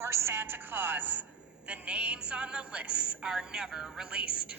Or Santa Claus, the names on the lists are never released.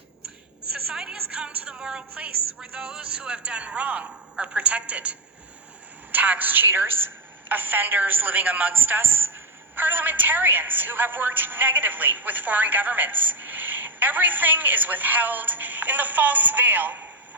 Society has come to the moral place where those who have done wrong are protected. Tax cheaters, offenders living amongst us, parliamentarians who have worked negatively with foreign governments. Everything is withheld in the false veil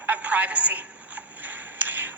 of privacy.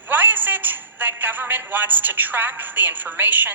Why is it that government wants to track the information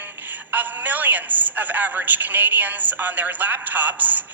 of millions of average Canadians on their laptops,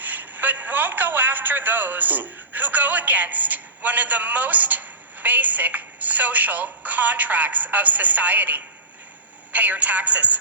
but won't go after those who go against one of the most basic social contracts of society? Pay your taxes.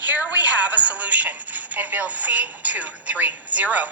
Here we have a solution in Bill C-230.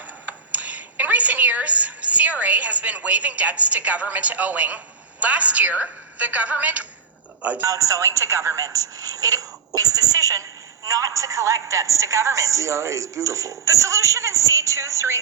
In recent years, CRA has been waiving debts to government owing. Last year, the government owing to government. It is its decision not to collect debts to government. CRA is beautiful. The solution in C-230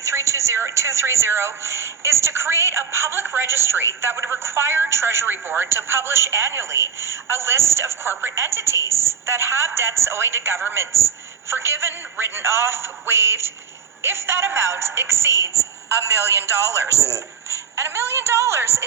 is to create a public registry that would require Treasury Board to publish annually a list of corporate entities that have debts owing to governments, forgiven, written off, waived, if that amount exceeds $1 million. Yeah. And $1 million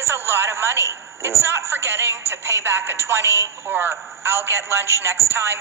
is a lot of money. It's not forgetting to pay back a 20 or I'll get lunch next time.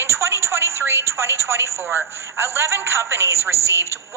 In 2023-2024, 11 companies received $1.2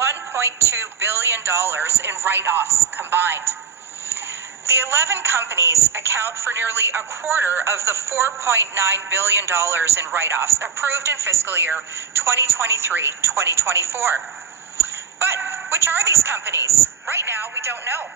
billion in write-offs combined. The 11 companies account for nearly a quarter of the $4.9 billion in write-offs approved in fiscal year 2023-2024. But which are these companies? Right now, we don't know.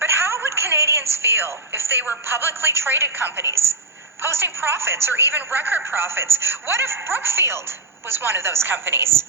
But how would Canadians feel if they were publicly traded companies, posting profits or even record profits? What if Brookfield was one of those companies?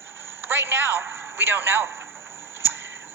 Right now, we don't know.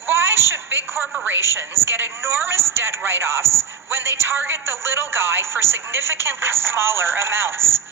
Why should big corporations get enormous debt write-offs when they target the little guy for significantly smaller amounts?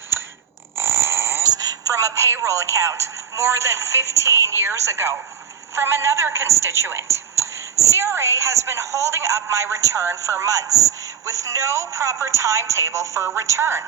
From a payroll account more than 15 years ago, from another constituent. CRA has been holding up my return for months with no proper timetable for return.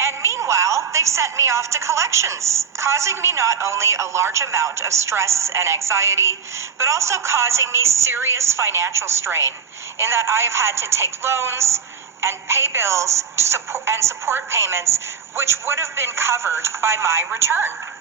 And meanwhile, they've sent me off to collections, causing me not only a large amount of stress and anxiety, but also causing me serious financial strain in that I have had to take loans and pay bills to support payments which would have been covered by my return.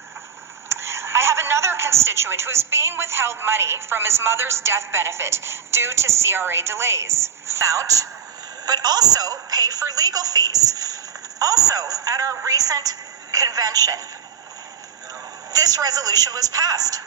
I have another constituent who is being withheld money from his mother's death benefit due to CRA delays. But also pay for legal fees. Also, at our recent convention, this resolution was passed.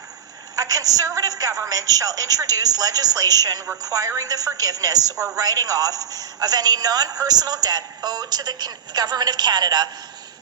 A Conservative government shall introduce legislation requiring the forgiveness or writing off of any non-personal debt owed to the Government of Canada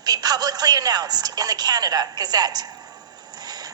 be publicly announced in the Canada Gazette.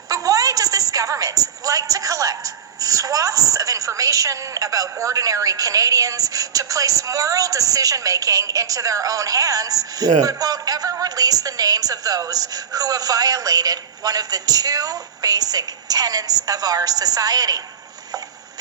But why does this government like to collect swaths of information about ordinary Canadians to place moral decision-making into their own hands, but won't ever release the names of those who have violated one of the two basic tenets of our society?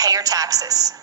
Pay your taxes.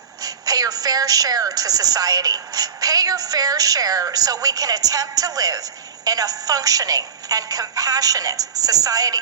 Pay your fair share to society. Pay your fair share so we can attempt to live in a functioning and compassionate society.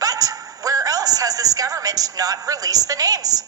But where else has this government not released the names?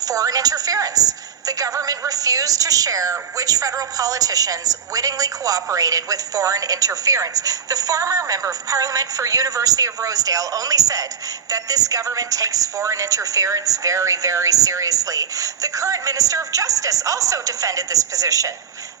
Foreign interference. The government refused to share which federal politicians wittingly cooperated with foreign interference. The former member of Parliament for University of Rosedale only said that this government takes foreign interference very, very seriously. The current Minister of Justice also defended this position.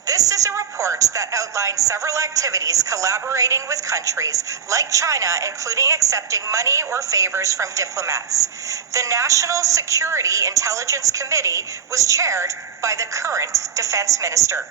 This is a report that outlines several activities collaborating with countries like China, including accepting money or favors from diplomats. The National Security Intelligence Committee was chaired by the current Defense Minister.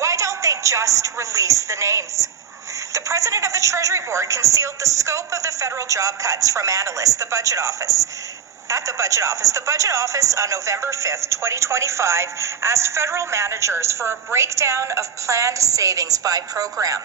Why don't they just release the names? The President of the Treasury Board concealed the scope of the federal job cuts from analysts, the Budget Office. The Budget Office on November 5th, 2025, asked federal managers for a breakdown of planned savings by program.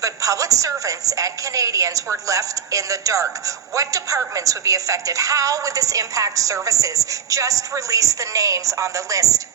But public servants and Canadians were left in the dark. What departments would be affected? How would this impact services? Just release the names on the list.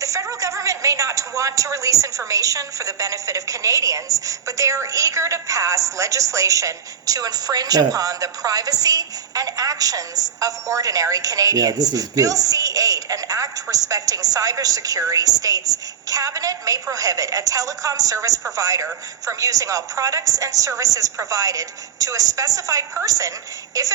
The federal government may not want to release information for the benefit of Canadians, but they are eager to pass legislation to infringe upon the privacy and actions of ordinary Canadians. Yeah, this is good. Bill C-8, an act respecting cybersecurity, states Cabinet may prohibit a telecom service provider from using all products and services provided to a specified person if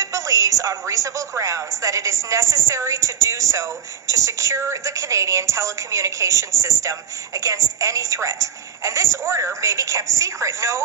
it believes on reasonable grounds that it is necessary to do so to secure the Canadian telecommunication system against any threat. And this order may be kept secret. No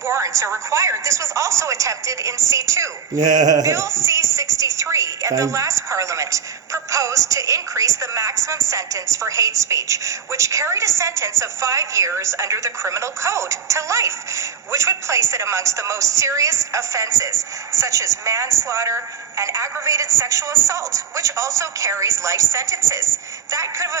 warrants are required. This was also attempted in C2. Yeah. Bill C-63 in the last Parliament proposed to increase the maximum sentence for hate speech, which carried a sentence of 5 years under the Criminal Code to life, which would place it amongst the most serious offenses, such as manslaughter and aggravated sexual assault, which also carries life sentences. That could have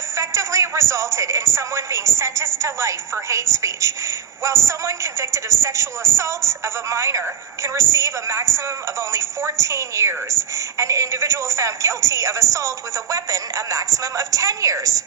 effectively resulted in someone being sentenced to life for hate speech, while someone convicted of sexual assault of a minor can receive a maximum of only 14 years, and an individual found guilty of assault with a weapon a maximum of 10 years.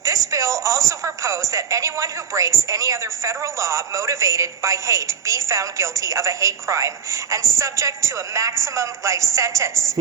This bill also proposed that anyone who breaks any other federal law motivated by hate be found guilty of a hate crime and subject to a maximum life sentence.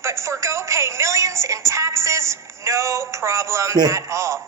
But forego paying millions in taxes, no problem at all.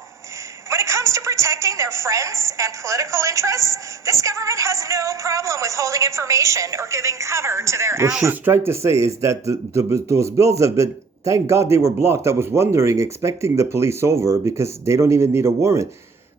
When it comes to protecting their friends and political interests, this government has no problem with holding information or giving cover to their What allies. she's trying to say is that those bills have been, thank God they were blocked. I was wondering, expecting the police over because they don't even need a warrant.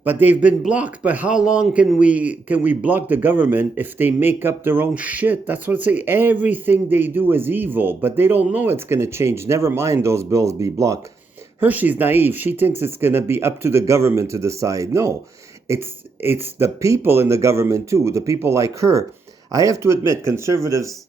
But they've been blocked. But how long can we block the government if they make up their own shit? That's what I say. Everything they do is evil, but they don't know it's going to change. Never mind those bills be blocked. Hershey's naive. She thinks it's going to be up to the government to decide. No, it's the people in the government too, the people like her. I have to admit, conservatives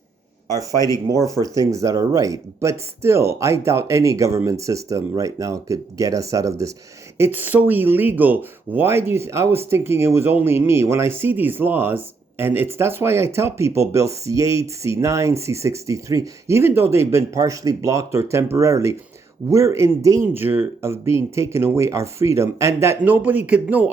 are fighting more for things that are right. But still, I doubt any government system right now could get us out of this. It's so illegal. Why do you... I was thinking it was only me. When I see these laws, and that's why I tell people Bill C-8, C-9, C-63, even though they've been partially blocked or temporarily, we're in danger of being taken away our freedom, and that nobody could know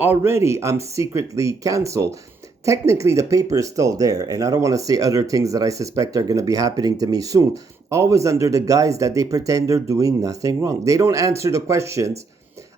already. I'm secretly canceled. Technically, the paper is still there, and I don't want to say other things that I suspect are going to be happening to me soon, always under the guise that they pretend they're doing nothing wrong. They don't answer the questions.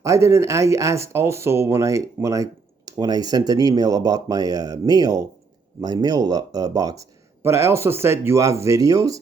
I asked also when I sent an email about my mail box, but I also said, you have videos?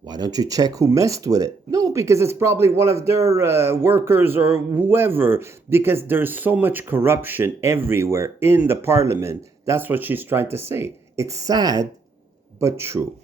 Why don't you check who messed with it? No, because it's probably one of their workers or whoever, because there's so much corruption everywhere in the parliament. That's what she's trying to say. It's sad, but true.